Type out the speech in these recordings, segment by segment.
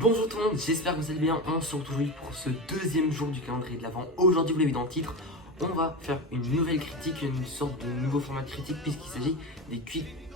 Bonjour tout le monde, j'espère que vous allez bien. On se retrouve aujourd'hui pour ce deuxième jour du calendrier de l'Avent. Aujourd'hui, vous l'avez vu dans le titre, on va faire une nouvelle critique, une sorte de nouveau format de critique puisqu'il s'agit des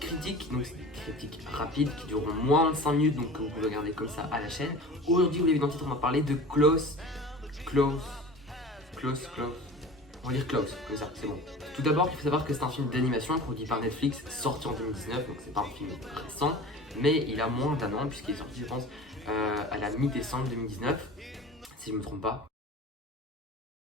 critiques, donc c'est des critiques rapides qui dureront moins de 5 minutes, donc vous pouvez regarder comme ça à la chaîne. Aujourd'hui, vous l'avez vu dans le titre, on va parler de Klaus. On va dire Klaus, comme ça, c'est bon. Tout d'abord, il faut savoir que c'est un film d'animation produit par Netflix, sorti en 2019, donc c'est pas un film récent, mais il a moins d'un an puisqu'il est sorti, je pense, à la mi-décembre 2019, si je me trompe pas.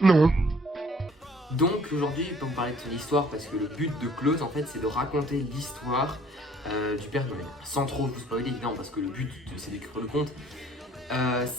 Non. Donc aujourd'hui, je vais vous parler de son histoire parce que le but de Klaus, en fait, c'est de raconter l'histoire du Père Noël. Sans trop vous spoiler, évidemment, parce que le but, c'est d'écrire le conte.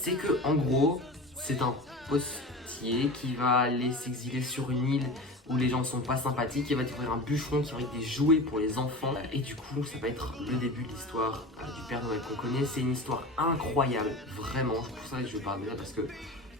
C'est que, en gros, c'est un postier qui va aller s'exiler sur une île où les gens ne sont pas sympathiques. Il va découvrir un bûcheron qui fabrique des jouets pour les enfants. Et du coup, ça va être le début de l'histoire du Père Noël qu'on connaît. C'est une histoire incroyable, vraiment. C'est pour ça que je parle de ça, parce que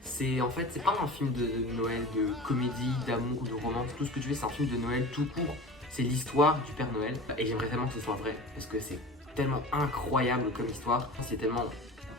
c'est en fait, c'est pas un film de Noël, de comédie, d'amour, de romance, tout ce que tu veux. C'est un film de Noël tout court. C'est l'histoire du Père Noël. Et j'aimerais tellement que ce soit vrai, parce que c'est tellement incroyable comme histoire. C'est tellement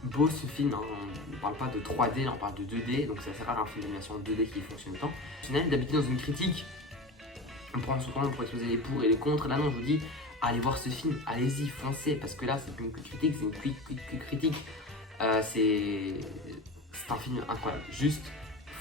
beau ce film, hein. On parle pas de 3D, là on parle de 2D, donc c'est assez rare un film d'animation 2D qui fonctionne tant. D'habitude dans une critique, on prend son temps pour exposer les pour et les contre. Là non, je vous dis, allez voir ce film, allez-y, foncez, parce que là c'est plus une critique, c'est une quick critique. C'est un film incroyable, juste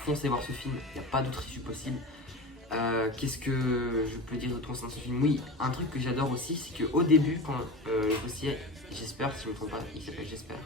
foncez voir ce film, il n'y a pas d'autre issue possible. Qu'est-ce que je peux dire de concernant ce film? Oui, un truc que j'adore aussi, c'est qu'au début, quand le postier, j'espère, si je me trompe pas, il s'appelle J'espère.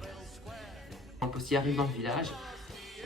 Quand le postier arrive dans le village,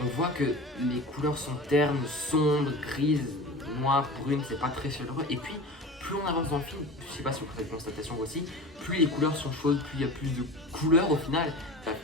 on voit que les couleurs sont ternes, sombres, grises, noires, brunes, c'est pas très chaleureux. Et puis, plus on avance dans le film, je sais pas si vous faites cette constatation aussi, plus les couleurs sont chaudes, plus il y a plus de couleurs au final. Bref,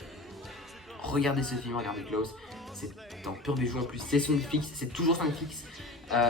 regardez ce film, regardez Klaus, c'est un pur bijou en plus, c'est sur Netflix, c'est toujours sur Netflix.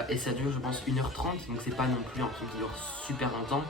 Et ça dure je pense 1h30, donc c'est pas non plus un film qui dure super longtemps.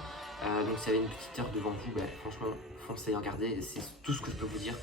Donc si vous avez une petite heure devant vous, franchement foncez regardez, c'est tout ce que je peux vous dire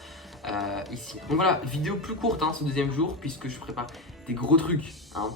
ici. Donc voilà, vidéo plus courte ce deuxième jour, puisque je prépare des gros trucs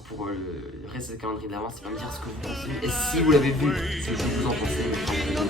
pour le reste du calendrier de l'Avent. C'est pas me dire ce que vous pensez, et si vous l'avez vu, ce que vous en pensez, je pense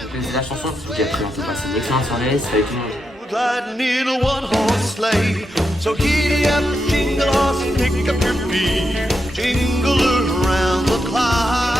que vous connaissez la chanson. Je vous dis à très bientôt, passez une excellente soirée, salut tout le monde. Riding in a one-horse sleigh. So giddy up, jingle horse, and pick up your feet. Jingle around the clock.